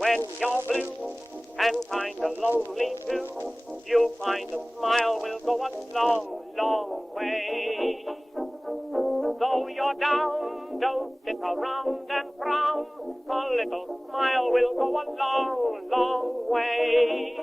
When you're blue and kinda lonely too, you'll find a smile will go a long, long way. Though you're down, don't sit around and frown. A little smile will go a long, long way.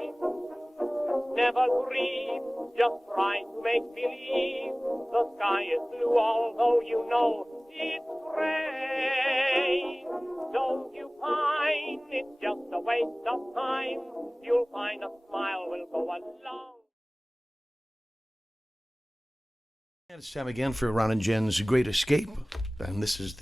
Never grieve, just try to make believe the sky is blue, although you know it's gray. Don't you pine, it's just a waste of time. You'll find a smile will go a long. And it's time again for Ron and Jen's Great Escape, and this is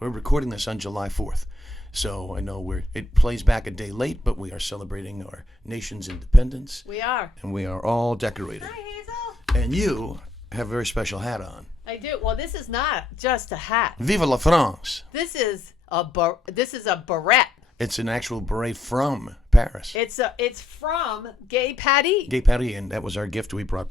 we're recording this on July 4th, so I know it plays back a day late, but we are celebrating our nation's independence. We are. And we are all decorated. Hi, Hazel. And you have a very special hat on. I do. Well, this is not just a hat. Vive la France! This is a beret. It's an actual beret from Paris. It's from Gay Paris. Gay Paris, and that was our gift we brought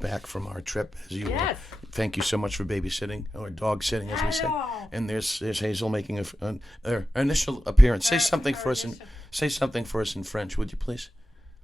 back from our trip. Yes. Thank you so much for babysitting, or dog sitting, as we say. And there's Hazel making an initial appearance. Say something for us. Say something for us in French, would you please?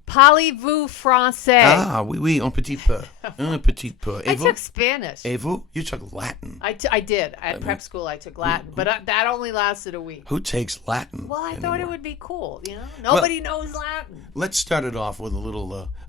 Parlez-vous français? Ah, oui, un petit peu. Un petit peu. I took Spanish. Et vous? You took Latin. I did. At prep school, I took Latin, but that only lasted a week. Who takes Latin? Well, I anymore? thought it would be cool, Nobody knows Latin. Let's start it off with a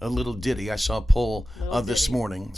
little ditty. I saw a poll this morning.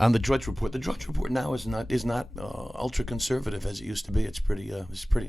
On the Drudge Report. The Drudge Report now is not ultra conservative as it used to be. It's pretty. I'm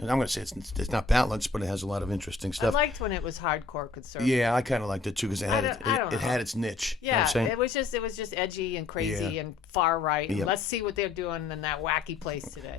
going to say it's not balanced, but it has a lot of interesting stuff. I liked when it was hardcore conservative. Yeah, I kind of liked it too because it had its niche. Yeah, you know what I'm saying? it was just edgy and crazy and far right. Yep. Let's see what they're doing in that wacky place today.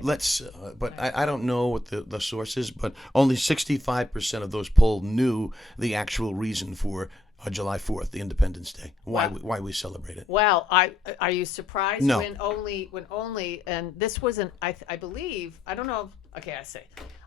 I don't know what the source is, but only 65% of those polled knew the actual reason for July 4th, the Independence Day. Why we celebrate it? Well, are you surprised? No. When only, and this was I believe, I don't know. Okay,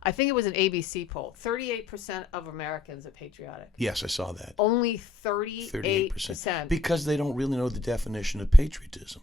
I think it was an ABC poll. 38% of Americans are patriotic. Yes, I saw that. Only 38%. Because they don't really know the definition of patriotism.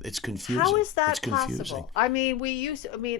It's confusing. How is that confusing. possible? I mean,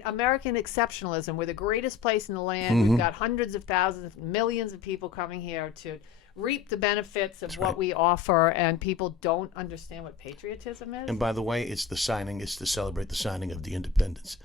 American exceptionalism. We're the greatest place in the land. We've got hundreds of thousands, millions of people coming here to reap the benefits of what we offer, and people don't understand what patriotism is. And by the way, it's to celebrate the signing of the independence,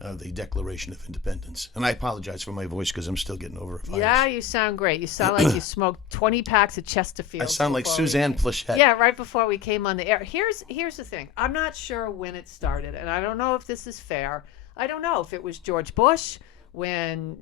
the Declaration of Independence. And I apologize for my voice because I'm still getting over a virus. Yeah, you sound great. You sound like you smoked 20 packs of Chesterfield. I sound like Suzanne Plachette. Yeah, right before we came on the air. Here's the thing. I'm not sure when it started, and I don't know if this is fair. I don't know if it was George Bush, when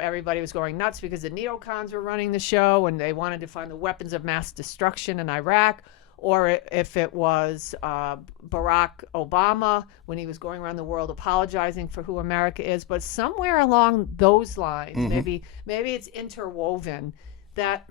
everybody was going nuts because the neocons were running the show and they wanted to find the weapons of mass destruction in Iraq, or if it was Barack Obama when he was going around the world apologizing for who America is. But somewhere along those lines, maybe it's interwoven, that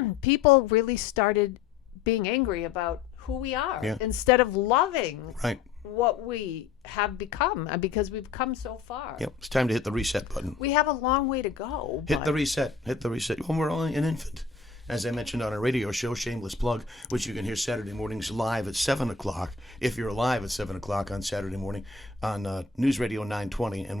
people really started being angry about who we are instead of loving what we have become, because we've come so far. Yep, it's time to hit the reset button. We have a long way to go. Hit the reset. Well, we're only an infant. As I mentioned on our radio show, shameless plug, which you can hear Saturday mornings live at 7 o'clock, if you're alive at 7 o'clock on Saturday morning, on News Radio 920 and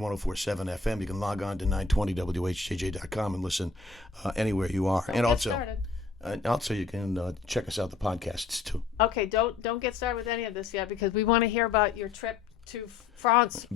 104.7 FM. You can log on to 920whjj.com and listen anywhere you are. And also, you can check us out the podcasts too. Okay, don't get started with any of this yet, because we want to hear about your trip to France.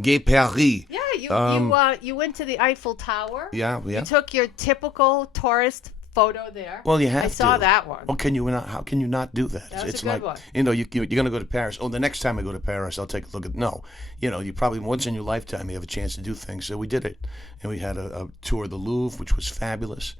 Gay Paris. Yeah, you went to the Eiffel Tower. Yeah. You took your typical tourist photo there. Well, you have to. I saw that one. Well, how can you not do that? That's it's a good like, one. you're going to go to Paris. Oh, the next time I go to Paris, I'll take a look at. No, you probably once in your lifetime you have a chance to do things. So we did it, and we had a tour of the Louvre, which was fabulous.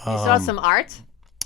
You saw some art?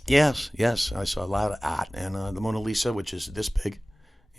Yes. I saw a lot of art, and the Mona Lisa, which is this big.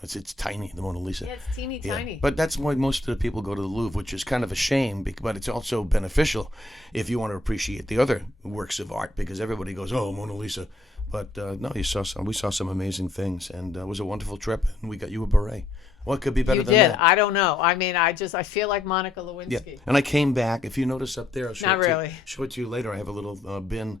It's tiny, the Mona Lisa. Yeah, it's teeny tiny. But that's why most of the people go to the Louvre, which is kind of a shame, but it's also beneficial if you want to appreciate the other works of art, because everybody goes, oh, Mona Lisa. But no, we saw some amazing things, and it was a wonderful trip, and we got you a beret. What could be better than that? You did. I don't know. I mean, I feel like Monica Lewinsky. Yeah. And I came back. If you notice up there, I'll Not really. Show it to you later. I have a little bin,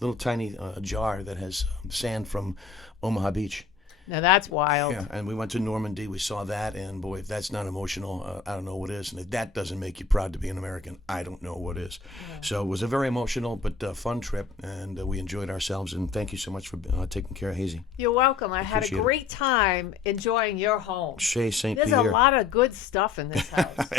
little tiny jar that has sand from Omaha Beach. Now that's wild. Yeah, and we went to Normandy. We saw that, and boy, if that's not emotional, I don't know what is. And if that doesn't make you proud to be an American, I don't know what is. Yeah. So it was a very emotional but fun trip, and we enjoyed ourselves. And thank you so much for taking care of Hazy. You're welcome. I had a great time enjoying your home. Chez St. There's Pierre. a lot of good stuff in this house.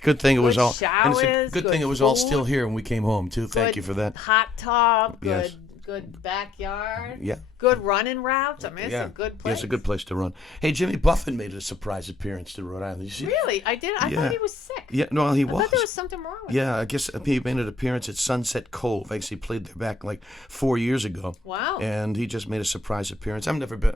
Good thing it was all. Showers, and it's a good thing it was all still here when we came home too. Thank you for that. Hot tub. Good. Yes. Good backyard. Yeah. Good running routes. I mean, it's a good place. Yeah, it's a good place to run. Hey, Jimmy Buffett made a surprise appearance to Rhode Island. You see? Really? I did. I thought he was sick. Yeah, no, he was. I thought there was something wrong with him. Yeah, I guess he made an appearance at Sunset Cove. Actually, played there back like 4 years ago. Wow. And he just made a surprise appearance. I've never been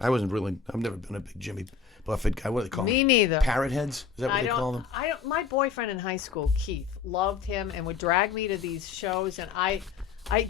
a big Jimmy Buffett guy. What do they call him? Me neither. Parrot heads? Is that what they call them? My boyfriend in high school, Keith, loved him and would drag me to these shows, and I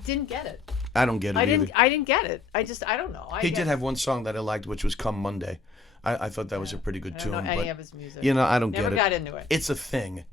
didn't get it. I don't get it either. I didn't get it. I don't know. He did have one song that I liked, which was "Come Monday." I thought that was a pretty good tune. I don't know any of his music. I don't get it. Never got into it. It's a thing.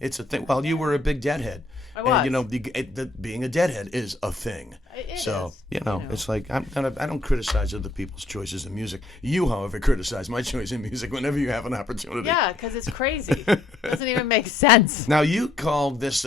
Well, you were a big Deadhead. I was. And being a Deadhead is a thing. It so is. It's like I don't criticize other people's choices in music. You, however, criticize my choice in music whenever you have an opportunity. Yeah, because it's crazy. Doesn't even make sense. Now you called this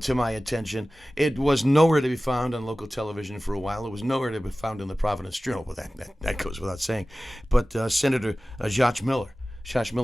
to my attention. It was nowhere to be found on local television for a while. It was nowhere to be found in the Providence Journal. Well, that goes without saying. But Senator Josh Miller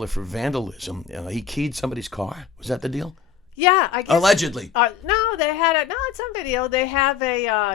for vandalism. He keyed somebody's car. Was that the deal? Yeah, I guess. Allegedly. No, they had it's on video. They have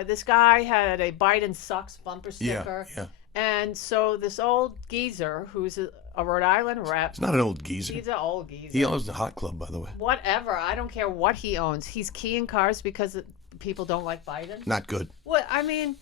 this guy had a Biden sucks bumper sticker. Yeah. And so this old geezer who's a Rhode Island rep. He's not an old geezer. He's an old geezer. He owns the Hot Club, by the way. Whatever. I don't care what he owns. He's keying cars because people don't like Biden. Not good. What I mean,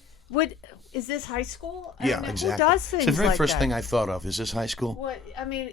is this high school? Exactly. Who does things It's the very like first that? thing I thought of. Is this high school? What I mean,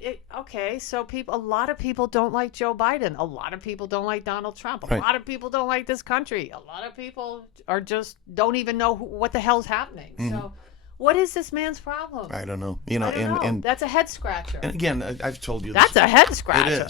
so a lot of people don't like Joe Biden. A lot of people don't like Donald Trump. A lot of people don't like this country. A lot of people are just don't even know what the hell's happening. Mm-hmm. So, what is this man's problem? I don't know. I don't know. And that's a head scratcher. And again, I've told you that's a head scratcher.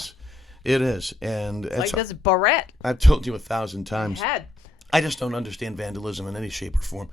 It is, and it's like this barrette. I've told you 1,000 times. Head. I just don't understand vandalism in any shape or form.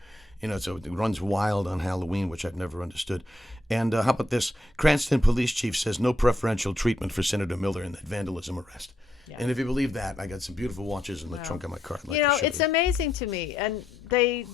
So it runs wild on Halloween, which I've never understood. And how about this? Cranston police chief says no preferential treatment for Senator Miller in that vandalism arrest. Yeah. And if you believe that, I got some beautiful watches in the trunk of my car. It's amazing to me. And they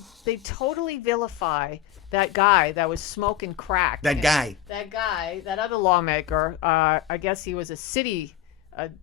totally vilify that guy that was smoking crack. That other lawmaker, I guess he was a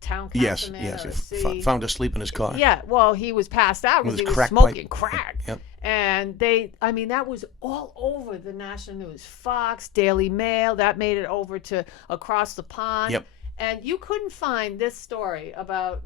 town councilman. Yes. Found asleep in his car. Yeah, well, he was passed out because he was smoking crack. Yep. And that was all over the national news. Fox, Daily Mail, that made it over to across the pond. Yep. And you couldn't find this story about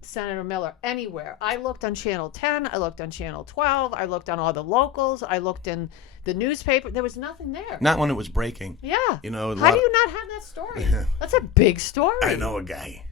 Senator Miller anywhere. I looked on Channel 10. I looked on Channel 12. I looked on all the locals. I looked in the newspaper. There was nothing there. Not when it was breaking. Yeah. How do you not have that story? That's a big story. I know a guy.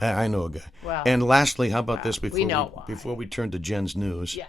I know a guy. Well, and lastly, how about this before we turn to Jen's news? Yes.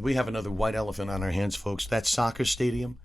We have another white elephant on our hands, folks. That soccer stadium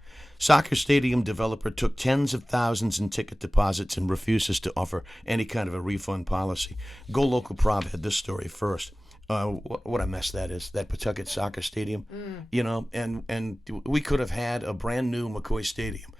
developer took tens of thousands in ticket deposits and refuses to offer any kind of a refund policy. Go Local Prob had this story first. What a mess that is, that Pawtucket soccer stadium. And we could have had a brand new McCoy Stadium.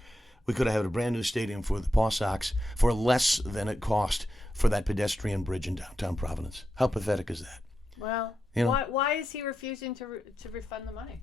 We could have had a brand new stadium for the Paw Sox for less than it cost for that pedestrian bridge in downtown Providence. How pathetic is that? Well, why is he refusing to refund the money?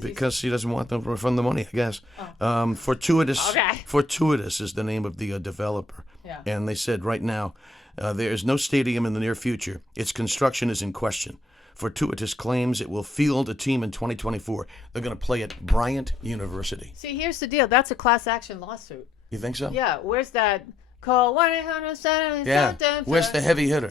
Because he doesn't want them to refund the money, I guess. Oh. Fortuitous is the name of the developer. Yeah. And they said right now, there is no stadium in the near future. Its construction is in question. Fortuitous claims it will field a team in 2024. They're going to play at Bryant University. See, here's the deal. That's a class action lawsuit. You think so? Yeah. Where's that? Call 1-800-777. Yeah. Where's the heavy hitter?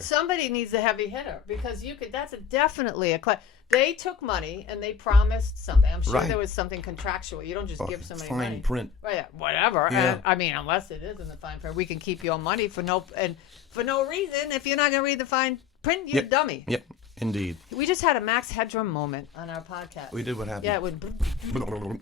Somebody needs a heavy hitter because that's definitely a class. They took money and they promised something. I'm sure there was something contractual. You don't just give somebody money. Fine print. Right, whatever. Yeah. And, unless it is in the fine print, we can keep your money for no reason. If you're not going to read the fine print, you're a dummy. Yep. Indeed. We just had a Max Headroom moment on our podcast. We did. What happened? Yeah, it would.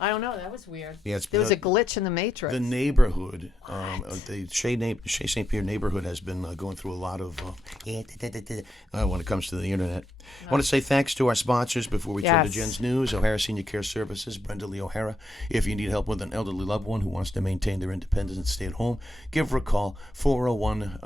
I don't know. That was weird. Yeah, there was a glitch in the Matrix. The neighborhood, the Shea St. Pierre neighborhood has been going through a lot of when it comes to the internet. I want to say thanks to our sponsors before we turn to Jen's News. O'Hara Senior Care Services, Brenda Lee O'Hara. If you need help with an elderly loved one who wants to maintain their independence and stay at home, give her a call, 401.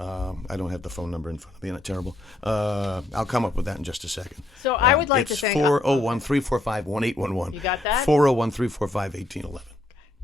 I don't have the phone number in front of me. Isn't that terrible? I'll come up with that in just a second. So I would like to thank... It's 401-345-1811. You got that? 401-345-1811.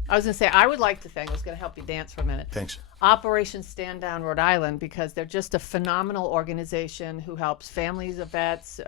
I was going to say, I would like to thank, I was going to help you dance for a minute. Thanks. Operation Stand Down Rhode Island, because they're just a phenomenal organization who helps families of vets.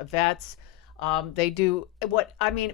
They do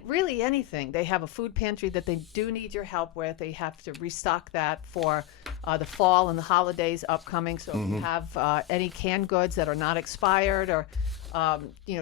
really anything. They have a food pantry that they do need your help with. They have to restock that for the fall and the holidays upcoming. So if you have any canned goods that are not expired, or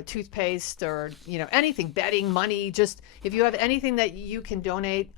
toothpaste, or anything, bedding, money, just if you have anything that you can donate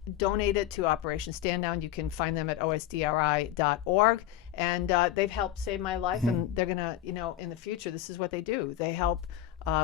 it to Operation Stand Down. You can find them at osdri.org, and they've helped save my life, and they're gonna, in the future, this is what they do. They help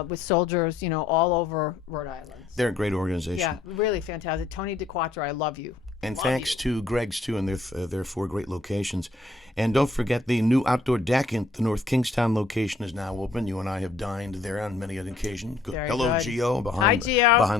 with soldiers, all over Rhode Island. They're a great organization. Yeah, really fantastic. Tony DeQuattro, I love you. And thanks to Greg's, too, and their 4 great locations. And don't forget the new outdoor deck in the North Kingstown location is now open. You and I have dined there on many an occasion. Hello, Gio, behind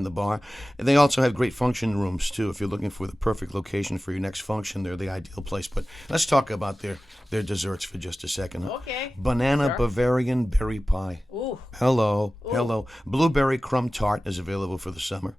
the bar. And they also have great function rooms, too. If you're looking for the perfect location for your next function, they're the ideal place. But let's talk about their desserts for just a second. Huh? Okay. Banana Bavarian berry pie. Ooh. Hello. Blueberry crumb tart is available for the summer.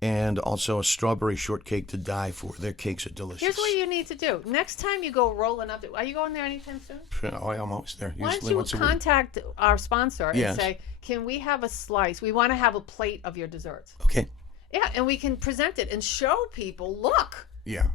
And also a strawberry shortcake to die for. Their cakes are delicious. Here's what you need to do. Next time you go rolling up, are you going there anytime soon? Oh, I'm always there. Why don't you contact our sponsor and say, can we have a slice? We want to have a plate of your desserts. Okay. Yeah, and we can present it and show people, look. Yeah.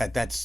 Because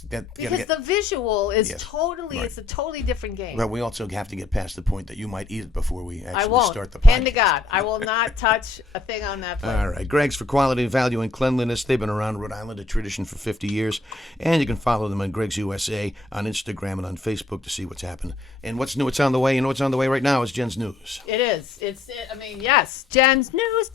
the visual is it's a totally different game. But we also have to get past the point that you might eat it before we actually start the podcast. Hand to God. I will not touch a thing on that plate. All right. Greg's for quality, value, and cleanliness. They've been around Rhode Island, a tradition for 50 years. And you can follow them on Greg's USA on Instagram and on Facebook to see what's happening. And what's new, what's on the way, what's on the way right now is Jen's News. It is. Yes. Jen's News.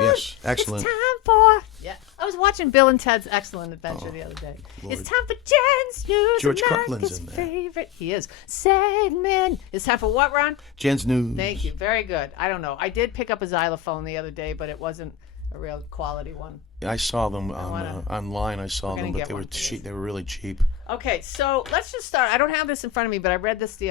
Yes, excellent. It's time for... Yeah. I was watching Bill and Ted's Excellent Adventure the other day. Lord. It's time for Jen's News. George Carlin's in there. Favorite. He is. Segment. It's time for what, Ron? Jen's News. Thank you. Very good. I don't know. I did pick up a xylophone the other day, but it wasn't a real quality one. I saw them online. I saw them, but they were cheap. They were really cheap. Okay, so let's just start. I don't have this in front of me, but I read this the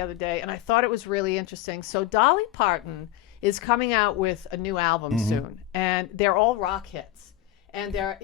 other day, and I thought it was really interesting. So Dolly Parton is coming out with a new album soon, and they're all rock hits. And I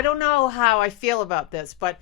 don't know how I feel about this, but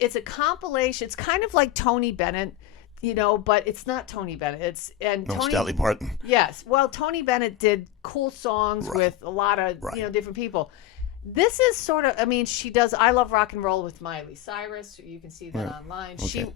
it's a compilation. It's kind of like Tony Bennett, but it's not Tony Bennett. It's Dolly Parton. Yes. Well, Tony Bennett did cool songs with a lot of, different people. This is sort of, she does I Love Rock and Roll with Miley Cyrus. You can see that online. Okay.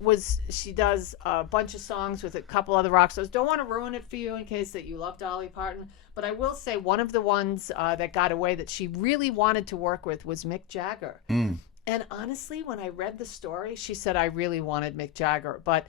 She does a bunch of songs with a couple other rock stars. Don't want to ruin it for you in case that you love Dolly Parton. But I will say one of the ones that got away that she really wanted to work with was Mick Jagger. And honestly, when I read the story, she said, I really wanted Mick Jagger. But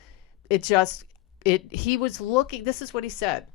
he was looking, this is what he said.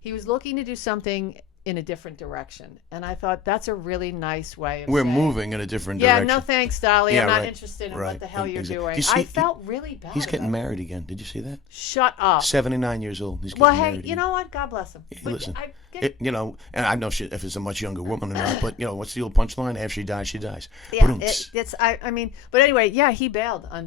He was looking to do something in a different direction. And I thought that's a really nice way of saying, moving in a different direction. Yeah, no thanks, Dolly. I'm not interested in what the hell you're doing. I felt really bad. He's getting married again. Did you see that? Shut up. 79 years old. He's getting married again. You know what? God bless him. Yeah, listen, and I know if it's a much younger woman or not, but what's the old punchline? After she dies, she dies. Yeah, but anyway, he bailed on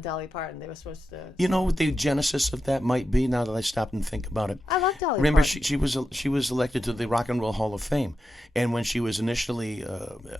Dolly Parton. They were supposed to. You know what the genesis of that might be? Now that I stop and think about it, I love Dolly. Remember, Parton. she was elected to the Rock and Roll Hall of Fame, and when she was initially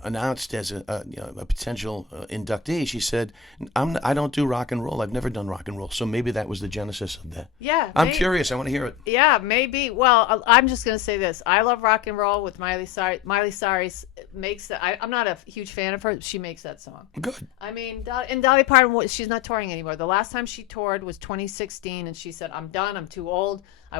announced as a potential inductee, she said, "I don't do rock and roll. I've never done rock and roll." So maybe that was the genesis of that. Yeah, I'm curious. I want to hear it. Yeah, maybe. Well, I'm just going to say this. I love rock and roll with Miley Cyrus. Miley Cyrus makes that. I'm not a huge fan of her. She makes that song. Good. And Dolly Parton, she's not touring anymore. The last time she toured was 2016, and she said, "I'm done. I'm too old. I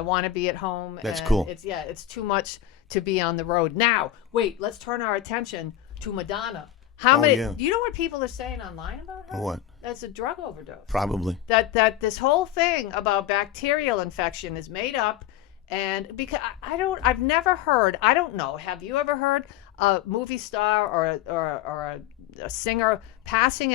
want to be at home." That's cool. It's too much to be on the road. Now, wait. Let's turn our attention to Madonna. How many? Yeah. Do you know what people are saying online about her? What? That's a drug overdose. Probably. That this whole thing about bacterial infection is made up. And because I've never heard, I don't know, have you ever heard a movie star or a singer passing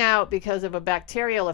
out because of a bacterial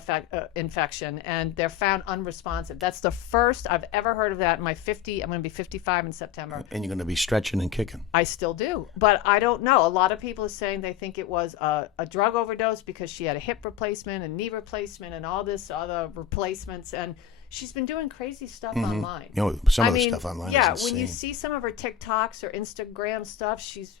infection and they're found unresponsive? That's the first I've ever heard of that in my 50. I'm going to be 55 in September. And you're going to be stretching and kicking. I still do, but I don't know. A lot of people are saying they think it was a drug overdose because she had a hip replacement and knee replacement and all this other replacements, and she's been doing crazy stuff online. You know, some of the stuff online is insane. When you see some of her TikToks or Instagram stuff, she's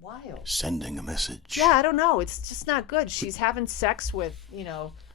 wild. Sending a message. Yeah, I don't know. It's just not good. She's having sex with,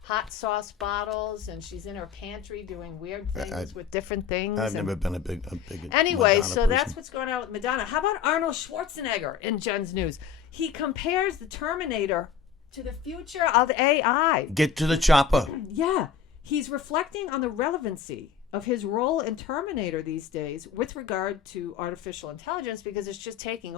hot sauce bottles, and she's in her pantry doing weird things with different things. I've never been a big Anyway, Madonna so person. that's what's going on with Madonna. How about Arnold Schwarzenegger in Jen's news? He compares the Terminator to the future of AI. Get to the chopper. Yeah. He's reflecting on the relevancy of his role in Terminator these days with regard to artificial intelligence, because it's just taking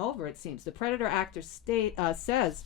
over, it seems. The Predator actor says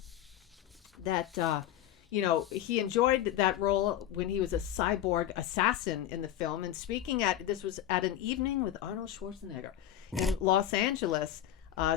that, he enjoyed that role when he was a cyborg assassin in the film. And this was at an evening with Arnold Schwarzenegger in Los Angeles.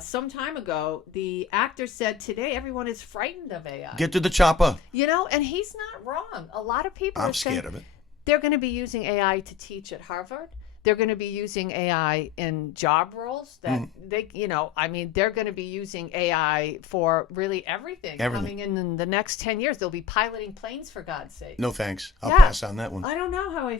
Some time ago, the actor said, today everyone is frightened of AI. Get to the chopper. And he's not wrong. A lot of people I'm scared of it. They're going to be using AI to teach at Harvard. They're going to be using AI in job roles that they're going to be using AI for really everything. Coming in the next 10 years. They'll be piloting planes, for God's sake. No thanks. I'll pass on that one. I don't know how I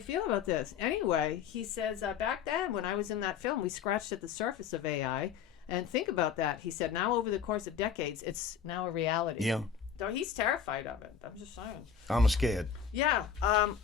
feel about this. Anyway, he says, back then when I was in that film, we scratched at the surface of AI. And think about that. He said, now over the course of decades, it's now a reality. Yeah. So he's terrified of it. I'm just saying. I'm scared. Yeah. How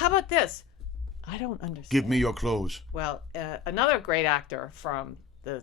about this? I don't understand. Give me your clothes. Well, another great actor from the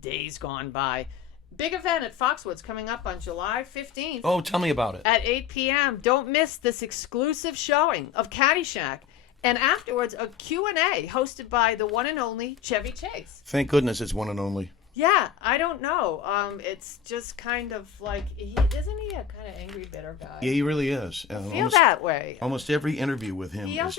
days gone by. Big event at Foxwoods coming up on July 15th. Oh, tell me about it. At 8 p.m. Don't miss this exclusive showing of Caddyshack. And afterwards, a Q&A hosted by the one and only Chevy Chase. Thank goodness it's one and only. Yeah, I don't know. It's just kind of like, isn't he a kind of angry, bitter guy? Yeah, he really is. I feel that way. Almost every interview with him He is yells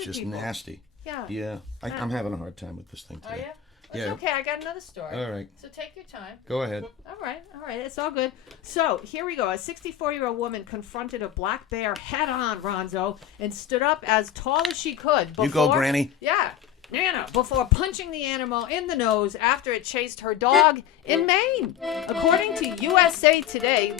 at just people. nasty. Yeah. Yeah, I'm having a hard time with this thing today. Oh, yeah? It's Yeah. okay. I got another story. All right. So take your time. Go ahead. All right. It's all good. So here we go. A 64-year-old woman confronted a black bear head-on, Ronzo, and stood up as tall as she could. You go, Granny. Yeah. Nana, before punching the animal in the nose after it chased her dog in Maine. According to USA Today,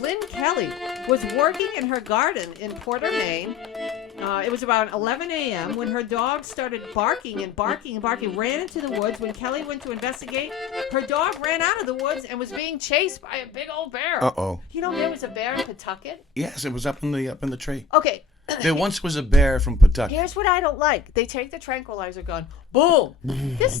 Lynn Kelly was working in her garden in Porter, Maine. It was about 11 a.m. when her dog started barking, ran into the woods. When Kelly went to investigate, her dog ran out of the woods and was being chased by a big old bear. Uh-oh. There was a bear in Pawtucket? Yes, it was up in the tree. Okay. There once was a bear from Pawtucket. Here's what I don't like. They take the tranquilizer gun. Boom. This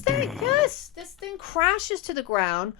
thing crashes to the ground.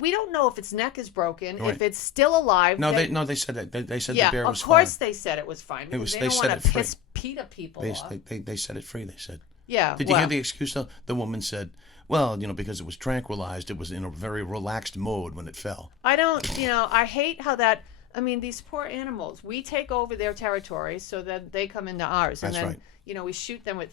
We don't know if its neck is broken, Right. if it's still alive. No, they said that. They said yeah, the bear was fine. of course they said it was fine. Because they don't said want it to free. piss PETA people off. They set it free, they said. Yeah. Did you hear the excuse, though? The woman said, well, because it was tranquilized, it was in a very relaxed mode when it fell. I don't, I hate how that, these poor animals, we take over their territory so that they come into ours. And That's then, right. We shoot them with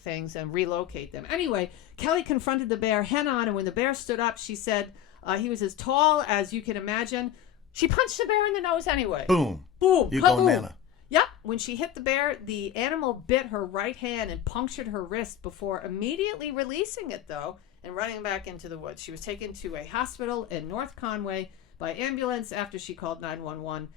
things and relocate them. Anyway, Kelly confronted the bear head on, and when the bear stood up, she said he was as tall as you can imagine. She punched the bear in the nose anyway. Boom. Boom. You Kaboom. go, Nana. Yep. When she hit the bear, the animal bit her right hand and punctured her wrist before immediately releasing it, though, and running back into the woods. She was taken to a hospital in North Conway by ambulance after she called 911.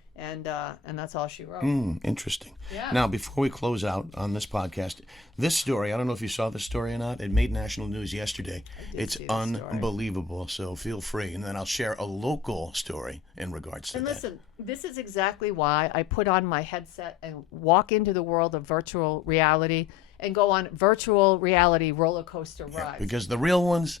And that's all she wrote. Interesting. Yeah. Now, before we close out on this podcast, this story, I don't know if you saw this story or not. It made national news yesterday. It's unbelievable, so feel free. And then I'll share a local story in regards to that. And listen, this is exactly why I put on my headset and walk into the world of virtual reality and go on virtual reality roller coaster rides. Because the real ones...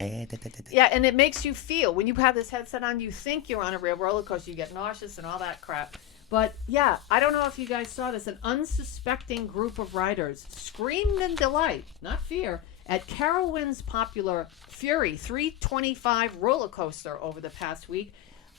Yeah, and it makes you feel, when you have this headset on, you think you're on a real roller coaster. You get nauseous and all that crap. But, yeah, I don't know if you guys saw this. An unsuspecting group of riders screamed in delight, not fear, at Carowinds' popular Fury 325 roller coaster over the past week.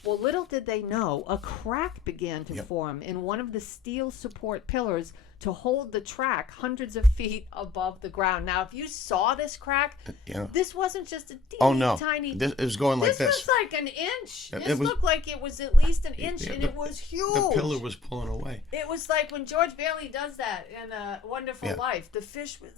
Well, little did they know, a crack began to Yep. form in one of the steel support pillars to hold the track hundreds of feet above the ground. Now, if you saw this crack, Yeah. this wasn't just a teeny Oh no! tiny. This it was going like This this. was like an inch. It This was- looked like it was at least an inch, Yeah, and it was huge. The pillar was pulling away. It was like when George Bailey does that in A Wonderful Yeah. Life. The fish was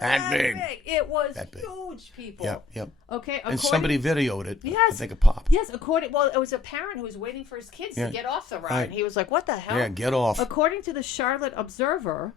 That big. It was That big. huge, people. Yep, yep. Okay, And somebody videoed it. Yes. I think a pop. Yes, well, it was a parent who was waiting for his kids Yeah. to get off the ride. Right. And he was like, "What the hell?" Yeah, get off. According to the Charlotte Observer,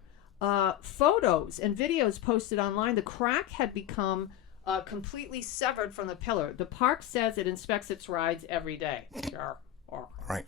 photos and videos posted online, the crack had become completely severed from the pillar. The park says it inspects its rides every day. Sure. Right.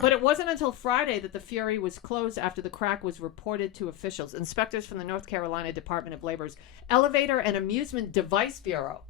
But it wasn't until Friday that the Fury was closed after the crack was reported to officials. Inspectors from the North Carolina Department of Labor's Elevator and Amusement Device Bureau.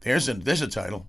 There's a title.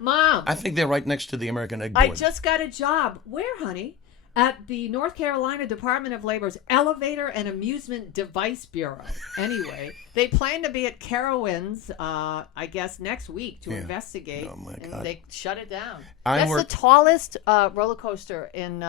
Mom, I think they're right next to the American Egg Board. I just got a job. Where, honey? At the North Carolina Department of Labor's Elevator and Amusement Device Bureau. Anyway, they plan to be at Carowinds, I guess, next week to Yeah. investigate. Oh, my and God. they shut it down. I That's worked- the tallest roller coaster in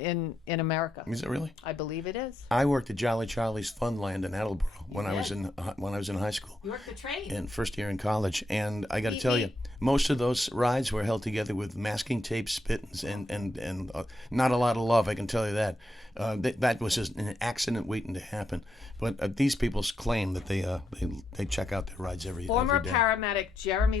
America. Is it really? I believe it is. I worked at Jolly Charlie's Funland in Attleboro when I was in high school. You worked the train. In first year in college, and I got to tell you, most of those rides were held together with masking tape, spit, and not a lot of love. I can tell you that. That was just an accident waiting to happen. But these people claim that they check out their rides every Former day. paramedic Jeremy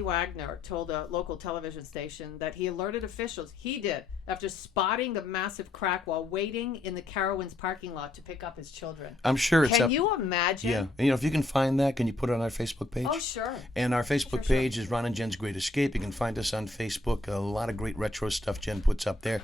Wagner told a local television station that he alerted officials. He did after spotting the massive crack while waiting in the Carowinds parking lot to pick up his children. I'm sure it's Can up. you imagine? Yeah, and, if you can find that, can you put it on our Facebook page? Oh, sure. And our Facebook page is Ron and Jen's Great Escape. You can find us on Facebook. A lot of great retro stuff Jen puts up there.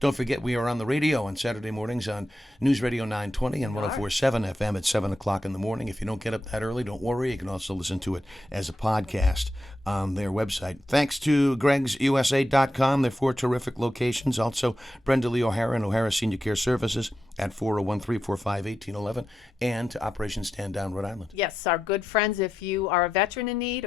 Don't forget, we are on the radio on Saturday mornings on News Radio 920 and 104.7 FM at 7 o'clock in the morning. If you don't get up that early, don't worry. You can also listen to it as a podcast on their website. Thanks to Greg'sUSA.com. They're 4 terrific locations. Also, Brenda Lee O'Hara and O'Hara Senior Care Services at 401-345-1811 and to Operation Stand Down, Rhode Island. Yes, our good friends. If you are a veteran in need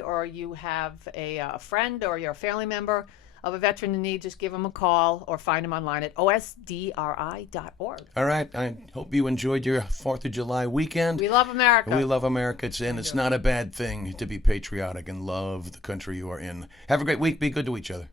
or you have a friend or you're a family member of a veteran in need, just give them a call or find them online at osdri.org. All right. I hope you enjoyed your 4th of July weekend. We love America. We love America, and it's not a bad thing to be patriotic and love the country you are in. Have a great week. Be good to each other.